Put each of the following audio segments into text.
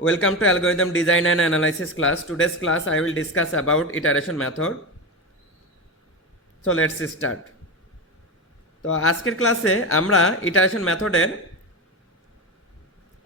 Welcome to Algorithm Design and Analysis class. Today's class I will discuss about iteration method. So let's start. তো আজকের ক্লাসে আমরা iteration মেথডের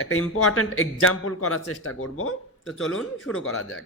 একটা important example করার চেষ্টা করব। তো চলুন শুরু করা যাক।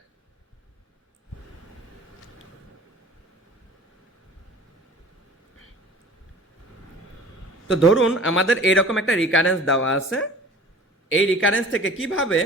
তো ধরুন আমাদের এইরকম একটা রিকারেন্স দেওয়া আছে। এই রিকারেন্স থেকে কিভাবে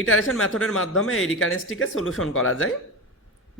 ইটারেশন মেথডের মাধ্যমে এই রিকারেন্সটিকে সলিউশন করা যায়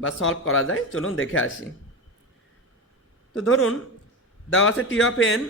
বা সলভ করা যায় চলুন দেখে আসি। তো ধরুন দেওয়া আছে টি অফ এন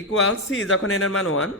ইকুয়াল সি যখন এন এর মান 1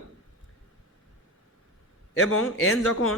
এবং এন যখন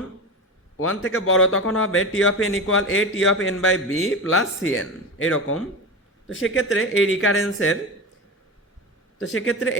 1 থেকে বড় তখন হবে T of N equal A T of N by B plus C N এরকম। তো সেক্ষেত্রে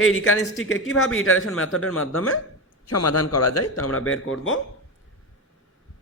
এই রিকারেন্সটিকে কীভাবে ইটারেশন মেথডের মাধ্যমে সমাধান করা যায় তো আমরা বের করব।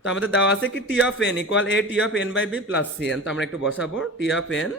তো আমাদের দেওয়া আছে কি T of N equal A T of N by B plus C N. তো আমরা একটু বসাবো T of N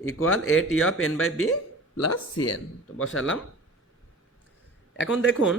equal A T of N by B plus C N. তো বসালাম। এখন দেখুন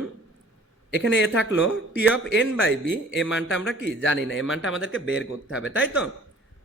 এখানে এ থাকলো T of N by B, এই মানটা আমরা কি জানি না, এই মানটা আমাদেরকে বের করতে হবে, তাই তো।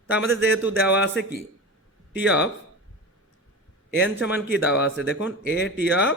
তো আমাদের যেহেতু দেওয়া আছে কি টি অফ এন সমান কি দেওয়া আছে দেখুন A T of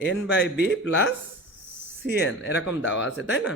N by B plus C N এরকম দেওয়া আছে, তাই না।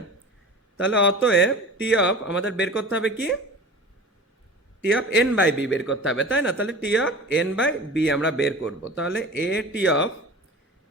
তাহলে অতএব টি অফ আমাদের বের করতে হবে কি T of N by B বের করতে হবে, তাই না। তাহলে টি অফ এন বাই বি আমরা বের করব। তাহলে এ টি অফ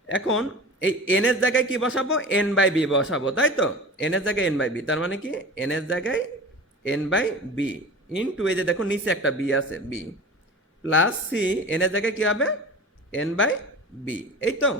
এখন এই এন এর জায়গায় কি বসাবো এন বাই বি বসাবো, তাই তো। এন এর জায়গায় এন বাই বি তার মানে কি এন এর জায়গায় এন বাই বি ইনটু এই যে দেখুন নিচে একটা বি আছে বি প্লাস সি এন এর জায়গায় কি হবে এন বাই বি, এই তো।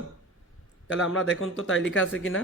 তাহলে আমরা দেখুন তো তাই লেখা আছে কিনা।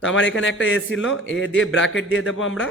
তো আমার এখানে একটা এ ছিল, এ দিয়ে ব্র্যাকেট দিয়ে দেবো আমরা।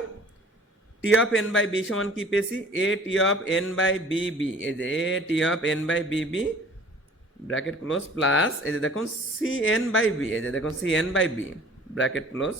T of N by B সমান কি পেয়েছি A T of N by B B, এই যে A T of N by B B bracket close plus এই যে দেখুন সি এন বাই বি, এই যে দেখুন C N by B bracket close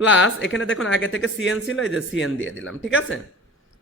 plus এখানে দেখুন আগে থেকে সি এন ছিল, এই যে সি এন দিয়ে দিলাম, ঠিক আছে।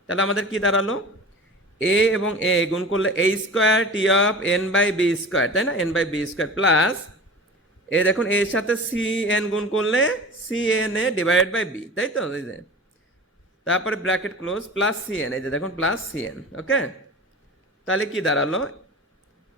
তাহলে আমাদের কি দাঁড়ালো এ এবং এ গুণ করলে A square T of N by B square, তাই না, N by B square plus এই দেখুন এর সাথে সি এন গুণ করলে C N A divided by B, তাই তো। এই যে তারপরে bracket close plus C N, এই যে দেখুন প্লাস সি এন, ওকে। তাহলে কি দাঁড়ালো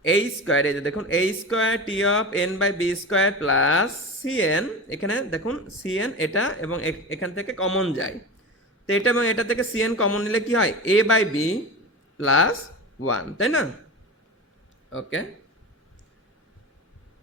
এই স্কোয়ার, এই যে দেখুন এই square T of N by B square plus C N, এখানে দেখুন সি এন এটা এবং এখান থেকে কমন যায়, তো এটা এবং এটা থেকে সি এন কমন নিলে কি হয় এ বাই বি প্লাস 1, তাই না, ওকে।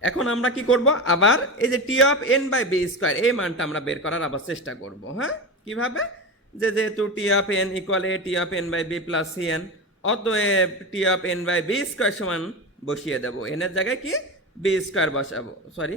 এখন আমরা কি করব আবার এই যে T of N by B square এই মানটা আমরা বের করার আবার চেষ্টা করব। হ্যাঁ, কিভাবে যেহেতু T of N equal A T of N by B plus C N, অতএব T of N by B square সমান বসিয়ে দেবো, এন এর জায়গায় কি বি স্কোয়ার বসাবো, সরি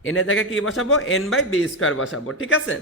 এন এর জায়গায় কি বসাবো এন বাই বি স্কোয়ার বসাবো, ঠিক আছে।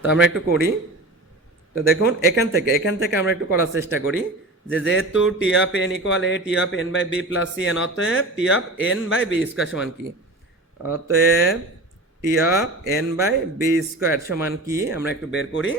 তো আমরা একটু করি। তো দেখুন এখান থেকে আমরা একটু করার চেষ্টা করি যেহেতু T of N equal A T of N by B plus C N, অতএব T of N by B square সমান কি, অতএব T of N by B square সমান কি আমরা একটু বের করি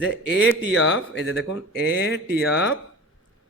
যে এ টি অফ এই যে দেখুন A T of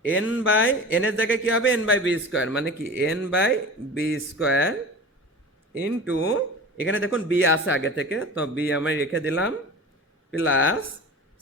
N by N এর জায়গায় কি হবে এন বাই বি স্কোয়ার মানে কি N by B square into এখানে দেখুন বি আছে আগে থেকে, তো বি আমি রেখে দিলাম প্লাস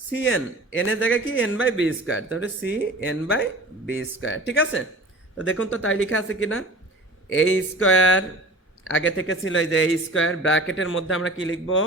সি এন, এন এর জায়গায় কি এন বাই বি স্কোয়ার, তাহলে C N by B square, ঠিক আছে। তো দেখুন তো তাই লেখা আছে কিনা এ স্কোয়ার আগে থেকে ছিল, এই যে এ স্কোয়ার ব্র্যাকেটের মধ্যে আমরা কি লিখবো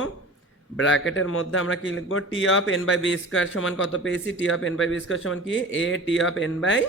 T of N by B square সমান কত পেয়েছি T of N by B square সমান কি A T of N by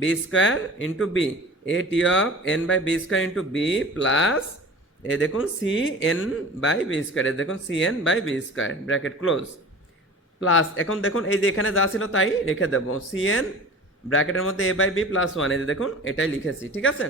B square into B, A T of N by B square into B plus এই দেখুন C N by B square, এই দেখুন C N by B square bracket close plus এখন দেখুন এই যে এখানে যা ছিল তাই রেখে দেবো সি এন ব্র্যাকেটের মধ্যে এ বাই বি প্লাস 1, এই যে দেখুন এটাই লিখেছি, ঠিক আছে।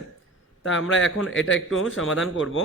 তা আমরা এখন এটা একটু সমাধান করব।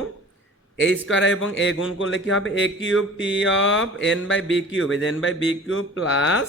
এ স্কোয়ার এবং এ গুণ করলে কি হবে A cube T of N by B cube, এই যে N by B cube plus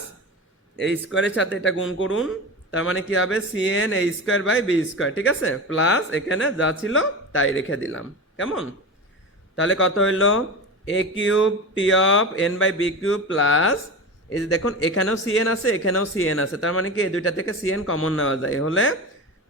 এই স্কোয়ারের সাথে এটা গুণ করুন, তার মানে কি হবে C N A square by B square, ঠিক আছে, প্লাস এখানে যা ছিল তাই রেখে দিলাম, কেমন। তাহলে কত হইলো A cube T of N by B cube plus এই যে দেখুন এখানেও সি এন আছে এখানেও সি এন আছে, তার মানে কি এই দুইটা থেকে সি এন কমন নেওয়া যায়, হলে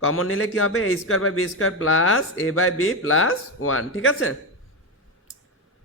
কমন নিলে কি হবে A square by B square plus A by B plus 1, ঠিক আছে।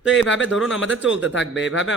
তো তো এইভাবে ধরুন আমাদের চলতে থাকবে, এইভাবে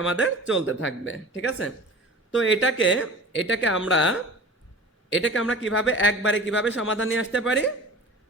আমাদের চলতে থাকবে, ঠিক আছে। তো এটাকে আমরা কিভাবে একবারে কিভাবে সমাধান নিয়ে আসতে পারি?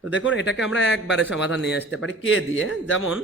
তো দেখুন এটাকে আমরা একবারে সমাধান নিয়ে আসতে পারি কে দিয়ে। যেমন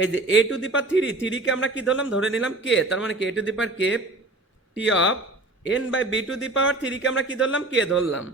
এই যে a টু দি পাওয়ার 3 কে আমরা কি ধরলাম, ধরে নিলাম কে, তার মানে K to the power K T of n by B to the power 3 কে আমরা কি ধরলাম, কে ধরলাম,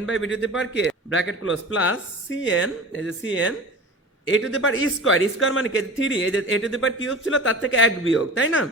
n by B to the power K bracket close plus cn, এই যে cn a to the power square মানে কি 3, এই যে a to the power cube ছিল তার থেকে 1 বিয়োগ, তাই না?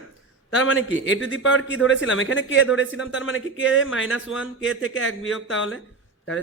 তার মানে কি a টু দি পাওয়ার কি ধরেছিলাম, এখানে কে ধরেছিলাম, তার মানে কি কে -1, কে থেকে 1 বিয়োগ, তাহলে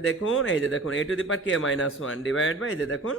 দেখুন এই যে দেখুন a to the power K -1 divide by এই যে দেখুন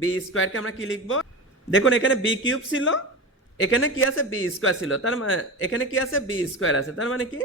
বি স্কোয়ারকে আমরা কি লিখবো, দেখুন এখানে বি কিউব ছিল, এখানে কি আছে বি স্কোয়ার ছিল, তার মানে এখানে কি আছে বি স্কোয়ার আছে, তার মানে কি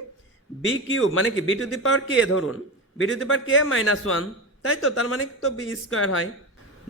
বি কিউব মানে কি বি টু দি পাওয়ার কে, ধরুন বি টু দি পাওয়ার কে -1, তাই তো, তার মানে তো বি স্কোয়ার হয়।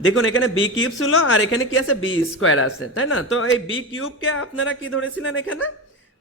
দেখুন এখানে বি কিউব ছিল আর এখানে কি আছে বি স্কোয়ার আছে, তাই না? তো এই বি কিউবকে আপনারা কি ধরেছিলেন এখানে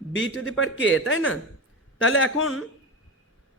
B to the power K, তাই না? তাহলে এখন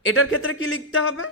এটার ক্ষেত্রে কি লিখতে হবে,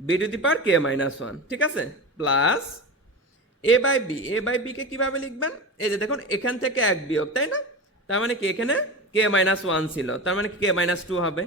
বি টু দি পাওয়ার কে -1, ঠিক আছে, প্লাস এ বাই বি কে কিভাবে লিখবেন, এই যে দেখুন এখান থেকে 1 বিয়োগ, তাই না? তার মানে কি এখানে কে -1 ছিল, তার মানে কে -2 হবে,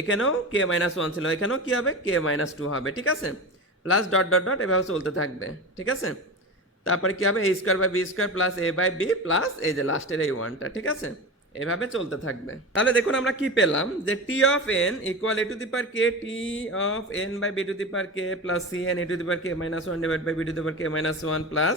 এখানেও কে -1 ছিল, এখানেও কি হবে কে -2 হবে, ঠিক আছে, প্লাস ডট ডট ডট এভাবে চলতে থাকবে, ঠিক আছে। তারপরে কি হবে a square by B square plus A by B plus এই যে লাস্টের এই 1টা, ঠিক আছে, এভাবে চলতে থাকবে। তাহলে দেখুন আমরা কি পেলাম, যে T of N equal A to the power K T of N by B to the power K plus C N A to the power K -1 divide by B to the power K -1 plus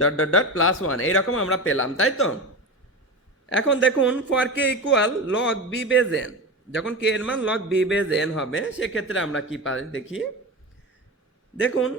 dot dot dot plus 1, এইরকম আমরা পেলাম, তাই তো। এখন দেখুন for K equal log B base N, যখন K এর মান লগ বি বেজ এন হবে সেক্ষেত্রে আমরা কি পাই দেখি, দেখুন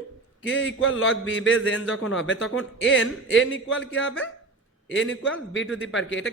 K equal log B base N যখন হবে তখন এন ইকুয়াল কি হবে, N equal B to the power K, এটা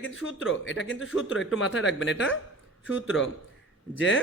কিন্তু সূত্র একটু মাথায় রাখবেন, এটা সূত্র, যে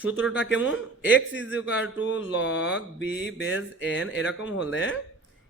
সূত্রটা কেমন, X is equal to log B base N, এরকম হলে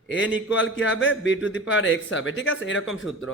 এন ইকুয়াল কি হবে B to the power X হবে, ঠিক আছে, এরকম সূত্র।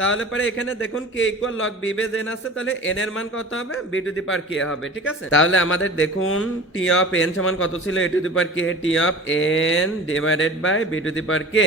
তাহলে পরে এখানে দেখুন K equal log B base N আছে, তাহলে এন এর মান কত হবে B to the power K হবে, ঠিক আছে। তাহলে আমাদের দেখুন টি অফ এন সমান কত ছিল, A to the power K T of N divided by B to the power K,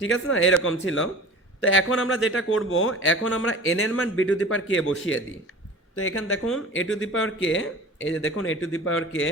ঠিক আছে না, এরকম ছিল। তো এখন আমরা যেটা করব, এখন আমরা এন এর মান বি টু দি পাওয়ার কে বসিয়ে দিই। তো এখানে দেখুন এ টু দি পাওয়ার কে, এই যে দেখুন A to the power K,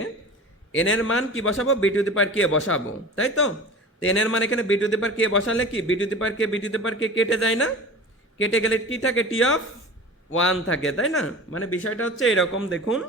N এর মান কি বসাবো বি টু দি পাওয়ার কে বসাবো, তাই তো। এন এর মান এখানে বি টু দি পাওয়ার কে বসালে কি B to the power K কেটে যায় না, কেটে গেলে কি থাকে টি অফ 1 থাকে, তাই না। মানে বিষয়টা হচ্ছে এরকম, দেখুন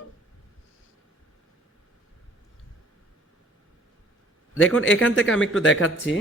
এখান থেকে আমি একটু দেখাচ্ছি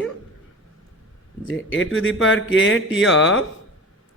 যে A to the power K T of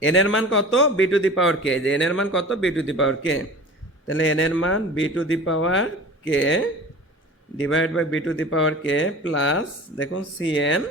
N এর মান কত বি টু দি পাওয়ার কে, যে এন এর মান কত বি টু দি পাওয়ার কে, তাহলে এন এর মান B to the power K divide by B to the power K plus দেখুন C N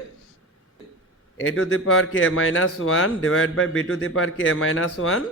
A to the power K -1 divide by B to the power K -1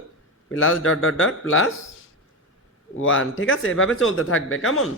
plus dot dot dot plus 1, ঠিক আছে, এভাবে চলতে থাকবে, কেমন।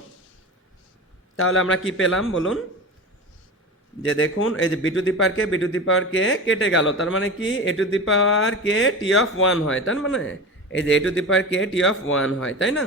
তাহলে আমরা কি পেলাম বলুন, যে দেখুন এই যে B to the power K কেটে গেল, তার মানে কি A to the power K T of 1 হয়, তার মানে এই যে A to the power K T of 1 হয়, তাই না,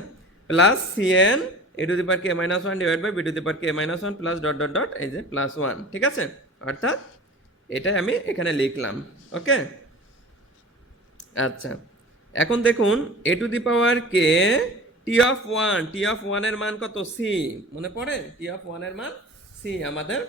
plus C N A to the power K -1 divide by B to the power K -1 plus dot dot dot এই যে প্লাস 1, ঠিক আছে, অর্থাৎ এটাই আমি এখানে লিখলাম, ওকে। আচ্ছা এখন দেখুন A to the power K T of 1 এর মান কত সি, মনে পড়ে টি অফ 1 এর মান সি আমাদের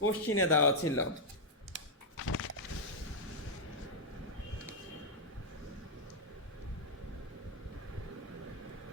কোশ্চিনে দেওয়া ছিল।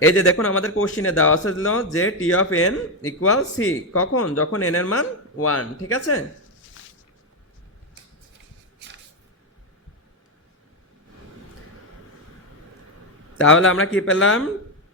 এই যে দেখুন আমাদের কোশ্চিনে দেওয়া ছিল যে T of N equal C, কখন, যখন এন এর মান 1, ঠিক আছে। তাহলে আমরা কি পেলাম,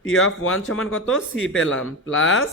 টি অফ 1 সমান কত সি পেলাম, plus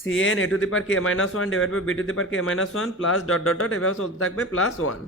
C N A to the power K -1 divide by B to the power K -1 plus dot dot dot এভাবে চলতে থাকবে প্লাস 1।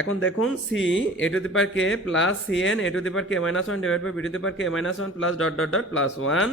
এখন দেখুন c a to the power K plus C N A to the power K -1 divide by B to the power K -1 plus dot dot dot plus 1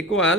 equal,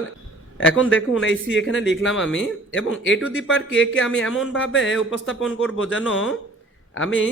এখন দেখুন এই C এখানে লিখলাম আমি, এবং এ টু দি পাওয়ার কে কে আমি এমনভাবে উপস্থাপন করব যেন আমি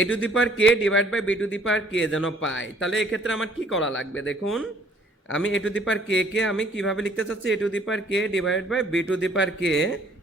A to the power K divide by B to the power K যেন পাই। তাহলে এক্ষেত্রে আমার কি করা লাগবে, দেখুন আমি এ টু দি পাওয়ার কে কে আমি কিভাবে লিখতে চাচ্ছি, A to the power K divide by B to the power K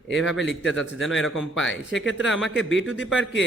এইভাবে লিখতে যাচ্ছে যেন এরকম পাই, সেক্ষেত্রে আমাকে বি টু দি পাওয়ার কে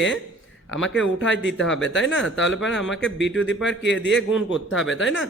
আমাকে উঠাই দিতে হবে, তাই না? তাহলে পরে আমাকে বি টু দি পাওয়ার কে দিয়ে গুণ করতে হবে, তাই না?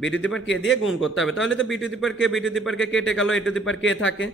বি টু দি পাওয়ার কে দিয়ে গুণ করতে হবে, তাহলে তো B to the power K B to the power K কেটে গেল, এ টু দি পাওয়ার কে থাকে,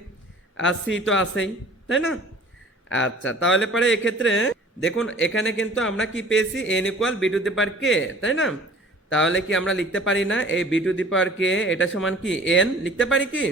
আর সি তো আছেই, তাই না? আচ্ছা, তাহলে পরে এক্ষেত্রে দেখুন এখানে কিন্তু আমরা কি পেয়েছি, N equal B to the power K, তাই না? তাহলে কি আমরা লিখতে পারি না এই B to the power K এটা সমান কি এন লিখতে পারি কি?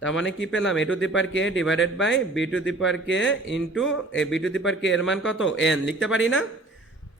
তার মানে কি পেলাম, A to the power K divided by B to the power K into এই B to the power K এর মান কত, এন লিখতে পারি না?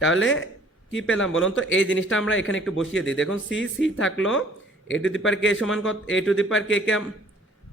তাহলে কি পেলাম বলুন তো, এই জিনিসটা আমরা এখানে একটু বসিয়ে দিই। দেখুন সি সি থাকলো, এ টু দি পাওয়ার কে সমান কত, এ to the power K K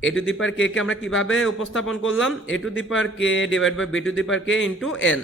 A to the power কে কে আমরা কিভাবে উপস্থাপন করলাম, A to the power K divide by B to the power K into N.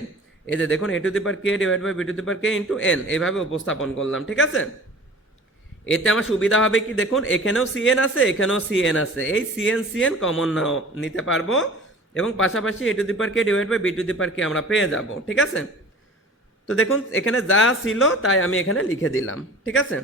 এই যে দেখুন A to the power K divide by B to the power K into N, এইভাবে উপস্থাপন করলাম, ঠিক আছে? এতে আমার সুবিধা হবে কি, দেখুন এখানেও সিএন আছে এখানেও সিএন আছে, এই সিএন সিএন কমন নাও নিতে পারবো এবং পাশাপাশি A to the power K divide by B to the power K আমরা পেয়ে যাব, ঠিক আছে? তো দেখুন এখানে যা ছিল তাই আমি এখানে লিখে দিলাম, ঠিক আছে?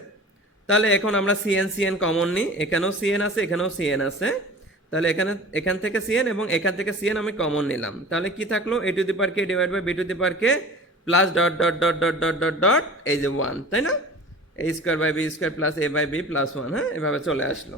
তাহলে এখন আমরা সিএন সিএন কমন নিই, এখানেও সিএন আছে এখানেও সিএন আছে, তাহলে এখান থেকে সিএন এবং এখান থেকে সিএন আমি কমন নিলাম, তাহলে কি থাকলো, A to the power K divide by B to the power K plus dot dot dot dot dot dot dot এই যে 1, তাই না? A square by B square plus A by B plus 1, হ্যাঁ এভাবে চলে আসলো।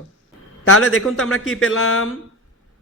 তাহলে দেখুন তো আমরা কি পেলাম,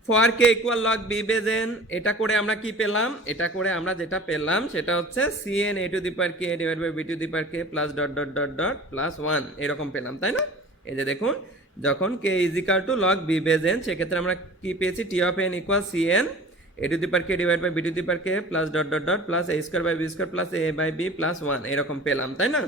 for K equal log B base N, এটা করে আমরা কি পেলাম, এটা করে আমরা যেটা পেলাম সেটা হচ্ছে C N A to the power K divide by B to the power K plus dot dot dot dot plus 1 এরকম পেলাম, তাই না? এই যে দেখুন যখন K is equal to log B base N, সেক্ষেত্রে আমরা কি পেয়েছি, T of N equal C N A to the power K divide by B to the power K plus dot dot dot plus A square by B square plus A by B plus 1 এরকম পেলাম, তাই না?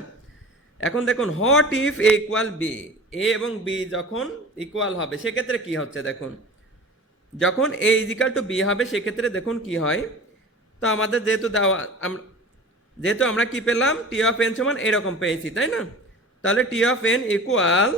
এখন দেখুন what if A equal B, A এবং B যখন equal হবে সেক্ষেত্রে কি হচ্ছে, দেখুন যখন এ ইজ ইকাল টু বি হবে সেক্ষেত্রে দেখুন কি হয়। তো আমাদের যেহেতু আমরা কি পেলাম, টি অফ এন সমান এরকম পেয়েছি, তাই না? তাহলে টি অফ এন ইকুয়াল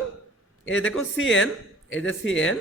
এই দেখুন সিএন, এই যে সিএন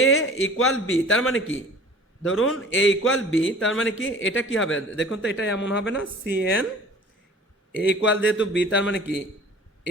এ ইকুয়াল বি, তার মানে কি, ধরুন এ ইকুয়াল বি তার মানে কি, এটা কি হবে দেখুন তো, এটা এমন হবে না, সিএন এ ইকুয়াল যেহেতু বি তার মানে কি,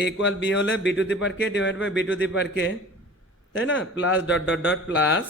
এ ইকুয়াল বি হলে B to the power K divide by B to the power K, তাই না? Plus dot dot dot plus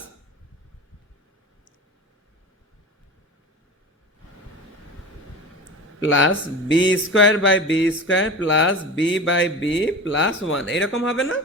plus B square by B square plus B by B plus 1 এরকম হবে না?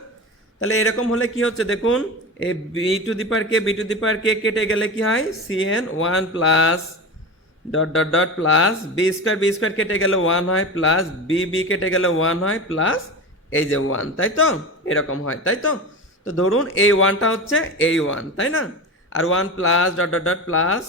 তাহলে এরকম হলে কি হচ্ছে দেখুন, এই B to the power K B to the power K কেটে গেলে কি হয়, C N 1 plus dot dot dot plus B square কেটে গেলে 1 হয় প্লাস বি বি কেটে গেলে 1 হয় প্লাস এই যে 1, তাই তো? এরকম হয়, তাই তো? তো ধরুন এই 1টা হচ্ছে এই 1, তাই না? আর 1 plus dot dot dot plus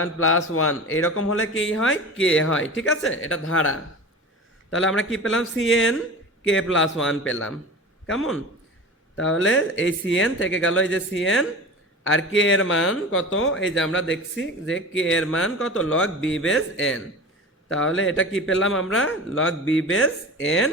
1 plus 1 এরকম হলে কি হয়, কে হয়, ঠিক আছে? এটা ধারা। তাহলে আমরা কি পেলাম, সিএন কে প্লাস 1 পেলাম, কেমন? তাহলে এই সিএন থেকে গেল এই যে সিএন, আর কে এর মান কত, এই যে আমরা দেখছি যে কে এর মান কত, লগ বি বেস এন। তাহলে এটা কি পেলাম আমরা, log b base n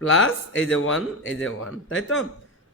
plus এই যে 1, এই যে 1, তাই তো?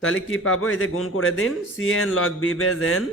তাহলে কি পাবো, এই যে গুণ করে দিন, c n log b base n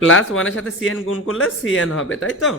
plus 1 এর সাথে সিএন গুণ করলে সিএন হবে, তাই তো?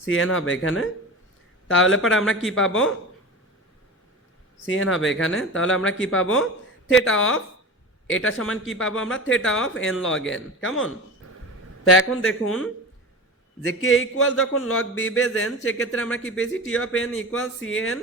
সিএন হবে এখানে, তাহলে পরে আমরা কি পাবো, সিএন হবে এখানে, তাহলে আমরা কি পাবো, থেটা অফ এটা সমান কি পাবো আমরা, theta of N log N, কেমন? তা এখন দেখুন যে কে ইকুয়াল যখন লগ বি বেজ এন, সেক্ষেত্রে আমরা কি পেয়েছি, T of N equal C N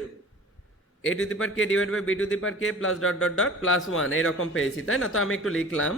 A to the power K divide by B to the power K plus dot dot dot plus 1 এরকম পেয়েছি, তাই না? তো আমি একটু লিখলাম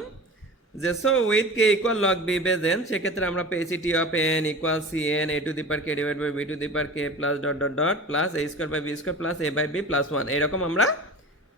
যে so with K equal log B base N, সেক্ষেত্রে আমরা পেয়েছি T of N equal C N A to the power K divide by B to the power K plus dot dot dot plus A square by B square plus A by B plus 1 এরকম আমরা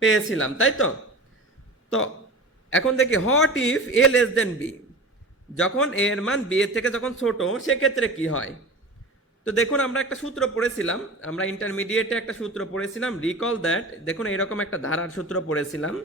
পেয়েছিলাম, তাই তো? তো এখন দেখি what if A less than B, যখন এর মান বি এর থেকে যখন ছোট সেক্ষেত্রে কি হয়। তো দেখুন আমরা একটা সূত্র পড়েছিলাম, আমরা ইন্টারমিডিয়েটে একটা সূত্র পড়েছিলাম, রিকল দ্যাট, দেখুন এরকম একটা ধারার সূত্র পড়েছিলাম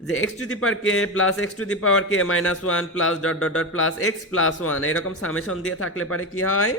যে x to the power k plus x to the power K minus 1 plus dot dot dot plus x plus 1 এরকম সামেশন দিয়ে থাকলে পারে কি হয়,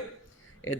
এই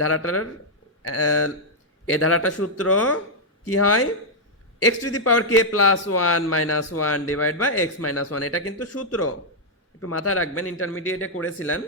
ধারাটার সূত্র কি হয়, x to the power K plus 1 minus 1 divide by x minus 1, এটা কিন্তু সূত্র, একটু মাথায় রাখবেন, ইন্টারমিডিয়েটে করেছিলেন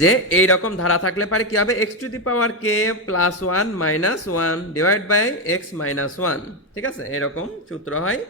যে এই রকম ধারা থাকলে পারে কি হবে, x to the power K plus 1 minus 1 divide by x minus 1, ঠিক আছে? এরকম সূত্র হয়।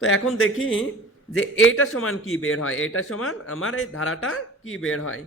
তো এখন দেখি যে এইটা সমান কি বের হয়, এটা সমান আমার এই ধারাটা কি বের হয়।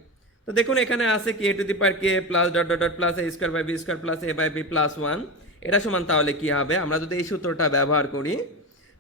তো দেখুন এখানে আছে কি A to the power K plus dot dot dot plus A square by B square plus A by B plus one. এটা সমান তাহলে কি হবে, আমরা যদি এই সূত্রটা ব্যবহার করি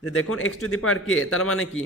যে দেখুন এক্স টু দি পাওয়ার কে তার মানে কি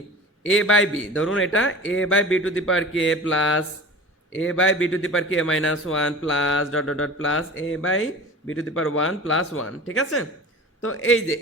এ বাই বি, ধরুন এটা A by B to the power K plus A by B to the power K minus one plus dot dot dot plus A by B to the power one plus one. ঠিক আছে, তো এই যে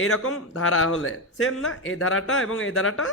এইরকম ধারা হলে same না, এই ধারাটা এবং এই ধারাটা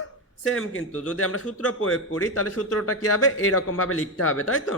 সেম, কিন্তু যদি আমরা সূত্র প্রয়োগ করি তাহলে সূত্রটা কি হবে, এইরকম ভাবে লিখতে হবে, তাই তো।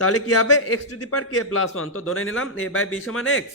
তাহলে কি হবে x to the power K plus one, তো ধরে নিলাম এ বাই বি সমান এক্স,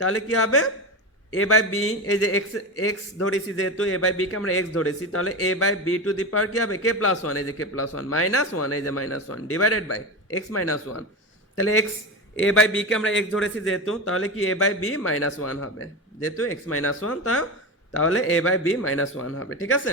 তাহলে কি হবে এ বাই বি, এই যে এক্স এক্স ধরেছি যেহেতু এ বাই বি কে আমরা এক্স ধরেছি, তাহলে a by B to the power কি হবে কে প্লাস ওয়ান, এই যে k plus one minus one, এই যে minus one divided by x minus one. তাহলে এক্স এ বাই বি কে আমরা এক্স ধরেছি যেহেতু, তাহলে কি a by B minus one হবে, যেহেতু এক্স মাইনাস ওয়ান তাহলে a by B minus one হবে। ঠিক আছে,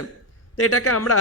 তো এটাকে আমরা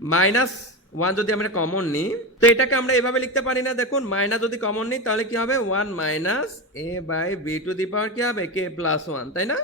মাইনাস ওয়ান যদি আমরা কমন নিই, তো এটাকে আমরা এভাবে লিখতে পারি না, দেখুন মাইনাস যদি কমন নিই তাহলে কি হবে one minus A by B to the power কি হবে কে প্লাস ওয়ান, তাই না,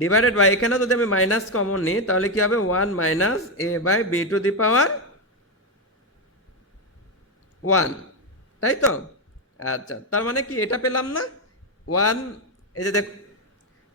ডিভাইডেড বাই এখানে যদি আমি মাইনাস কমন নিই তাহলে কি হবে one minus A by B to the power one, তাই তো। আচ্ছা, তার মানে কি এটা পেলাম না ওয়ান, এই যে দেখ,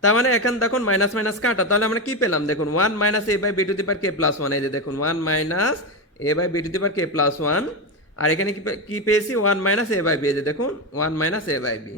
তার মানে এখন দেখুন মাইনাস মাইনাস কাটা, তাহলে আমরা কি পেলাম দেখুন one minus A by B to the power K plus one, এই যে দেখুন one minus A by B to the power K plus one, আর এখানে কি পেয়েছি one minus A by B, এই যে দেখুন one minus A by B.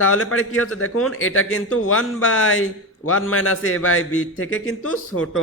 তাহলে পরে কি হচ্ছে দেখুন এটা কিন্তু one by one minus A by B থেকে কিন্তু ছোট।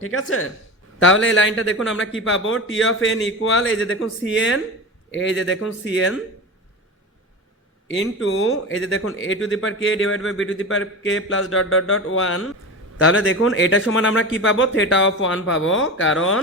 ঠিক আছে, তাহলে এই লাইনটা দেখুন আমরা কি পাবো, টি অফ এন ইকুয়াল এই যে দেখুন সিএন, এই যে দেখুন সিএন ইন্টু এই যে দেখুন A to the power K divide by B to the power K plus dot dot dot one. তাহলে দেখুন এটা সমান আমরা কি পাবো থেটা অফ ওয়ান পাবো, কারণ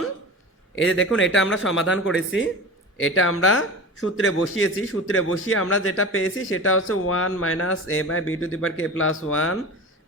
এই যে দেখুন এটা আমরা সমাধান করেছি, এটা আমরা সূত্রে বসিয়েছি, সূত্রে বসিয়ে আমরা যেটা পেয়েছি সেটা হচ্ছে one minus A by B to the power K plus one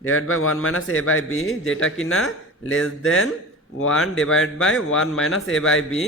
divide by one minus A by b, যেটা কিনা less than one divide by one minus A by b.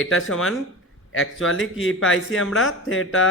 এটা সমান অ্যাকচুয়ালি কি পাইছি আমরা থেটা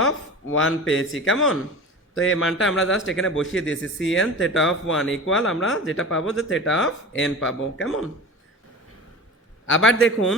অফ ওয়ান পেয়েছি, কেমন। তো এই মানটা আমরা জাস্ট এখানে বসিয়ে দিয়েছি, c N theta of one equal আমরা যেটা পাবো যে থেটা অফ এন পাবো, কেমন। আবার দেখুন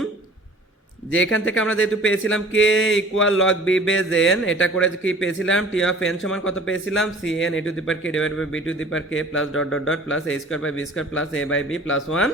যে এখান থেকে আমরা যেহেতু পেয়েছিলাম K equal log B base N, এটা করে কি পেয়েছিলাম টি অফ এন সমান কত পেয়েছিলাম c N A to the power K divide by B to the power K plus dot dot dot plus A square by B square plus A by B plus one.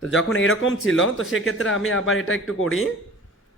তো যখন এরকম ছিল তো সেক্ষেত্রে আমি আবার এটা একটু করি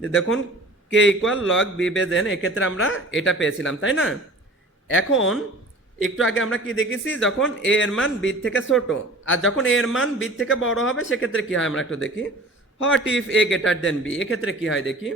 যে দেখুন K equal log B base N, এক্ষেত্রে আমরা এটা পেয়েছিলাম, তাই না। এখন একটু আগে আমরা কি দেখেছি, যখন এ এর মান বি থেকে ছোট আর যখন এ এর মান বি থেকে বড় হবে সেক্ষেত্রে কি হয় আমরা একটু দেখি, what if A greater than B, এক্ষেত্রে কি হয় দেখি,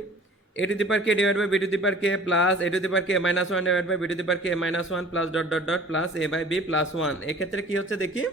A to the power K divide by B to the power K plus A to the power K minus one divide by B to the power K minus one plus dot dot dot plus A by B plus one. এক্ষেত্রে কি হচ্ছে দেখি,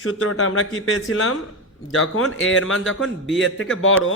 সূত্রটা আমরা কি পেয়েছিলাম, যখন এ এর মান যখন বি এর থেকে বড়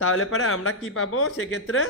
তাহলে পরে আমরা কি পাবো, সেক্ষেত্রে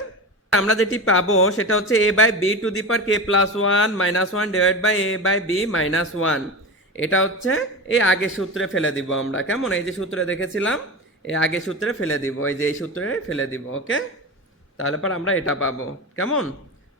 আমরা যেটি পাবো সেটা হচ্ছে A by B to the power K plus one minus one divide by A by B minus one. এটা হচ্ছে এই আগের সূত্রে ফেলে দিব আমরা, কেমন, এই যে সূত্রে দেখেছিলাম এই আগের সূত্রে ফেলে দিব, এই যে এই সূত্রে ফেলে দিব, ওকে। তাহলে পর আমরা এটা পাবো, কেমন।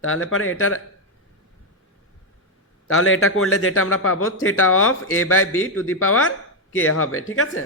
তাহলে পরে তাহলে এটা করলে যেটা আমরা পাবো theta of A by B to the power K হবে। ঠিক আছে,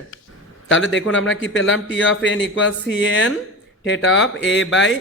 তাহলে দেখুন আমরা কি পেলাম, T of N equal C N theta of A by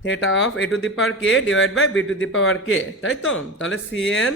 theta of A to the power K divide by B to the power K, তাই তো। তাহলে সি এন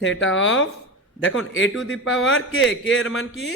থেটা অফ দেখুন এ টু দি পাওয়ার কে, কে এর মান কি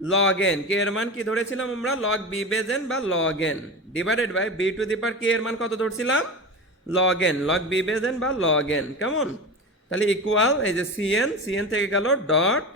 log N, কে এর মান কি ধরেছিলাম আমরা লগ বি বেজ এন বা log N divided by B to the power K এর মান কত ধরছিলাম log N, log B base N বা লগ এন, কেমন। তাহলে ইকুয়াল এই যে সি এন থেকে গেল ডট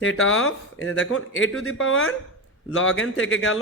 থেটা অফ এই যে দেখুন A to the power log N থেকে গেল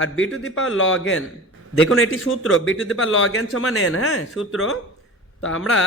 আর B to the power log N, দেখুন এটি সূত্র B to the power log N সমান এন, হ্যাঁ সূত্র। তো আমরা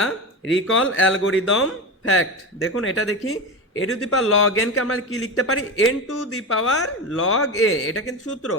রিকল অ্যালগোরিদম ফ্যাক্ট, দেখুন এটা দেখি A to the power log এনকে আমরা কি লিখতে পারি N to the power log A, এটা কিন্তু সূত্র।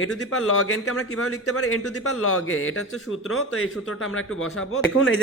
A to the power log এনকে আমরা কিভাবে লিখতে পারি N to the power log A, এটা হচ্ছে সূত্র। তো এই সূত্রটা আমরা একটু বসাবো, দেখুন এই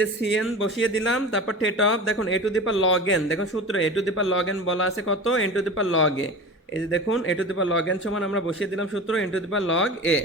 যে সিএন বসিয়ে দিলাম, তারপর থেটা অফ দেখুন A to the power log N, দেখুন সূত্র A to the power log N বলা আছে কত N to the power log A, এই যে দেখুন A to the power log N সমান আমরা বসিয়ে দিলাম সূত্র N to the power log A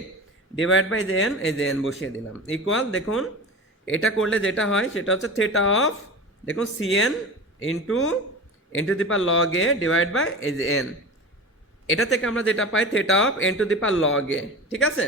divide by যে এন, এই যে এন বসিয়ে দিলাম ইকুয়াল, দেখুন এটা করলে যেটা হয় সেটা হচ্ছে থেটা অফ দেখুন C N into N to the power log A divide by এই যে এন, এটা থেকে আমরা যেটা পাই theta of N to the power log A, ঠিক আছে।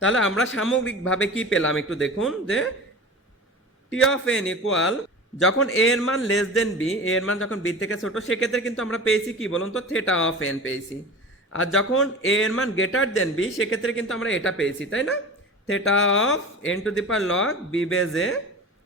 তাহলে আমরা সামগ্রিকভাবে কি পেলাম একটু দেখুন, যে টি অফ এন ইকুয়াল যখন এ এর মান লেস দেন বি, এ এর মান যখন বি থেকে ছোট, সেক্ষেত্রে কিন্তু আমরা পেয়েছি কি বলুন তো, থেটা অফ এন পেয়েছি। আর যখন এ এর মান গ্রেটার দেন বি, সেক্ষেত্রে কিন্তু আমরা এটা পেয়েছি, তাই না, theta of N to the power log B base A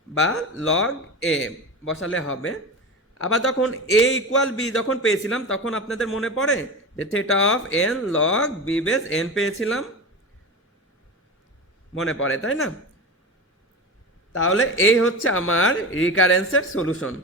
বা লগ এ বসালে হবে। আবার যখন এ ইকুয়াল বি যখন পেয়েছিলাম, তখন আপনাদের মনে পড়ে যে theta of N log B base n পেয়েছিলাম, মনে পড়ে তাই না। তাহলে এই হচ্ছে আমার রিকারেন্সের সলিউশন।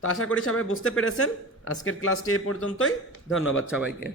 তো আশা করি সবাই বুঝতে পেরেছেন। আজকের ক্লাসটি এই পর্যন্তই। ধন্যবাদ সবাইকে।